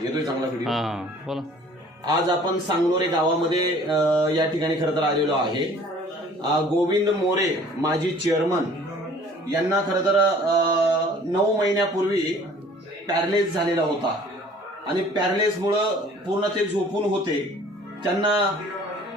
येतोय चांगला व्हिडिओ. बोला. आज आपण सांगलोरे गावामध्ये या ठिकाणी खरं तर आलेलो आहे. गोविंद मोरे माजी चेअरमन यांना खरं तर 9 महिन्यापूर्वी पॅरलेस झालेला होता आणि पॅरलेसमुळं पूर्ण ते झोपून होते. त्यांना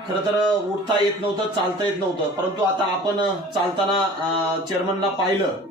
खरं तर उठता येत नव्हतं, चालता येत नव्हतं. परंतु आता आपण चालताना चेअरमनला पाहिलं.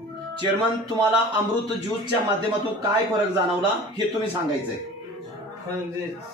चेअरमन, तुम्हाला अमृत ज्यूसच्या माध्यमातून काय फरक जाणवला हे तुम्ही सांगायचंय.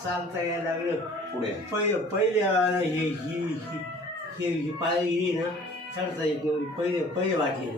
चालता यायला लागलं पुढे पहिले ही पाळी ना चढता येत नव्हती. पहिले वाटली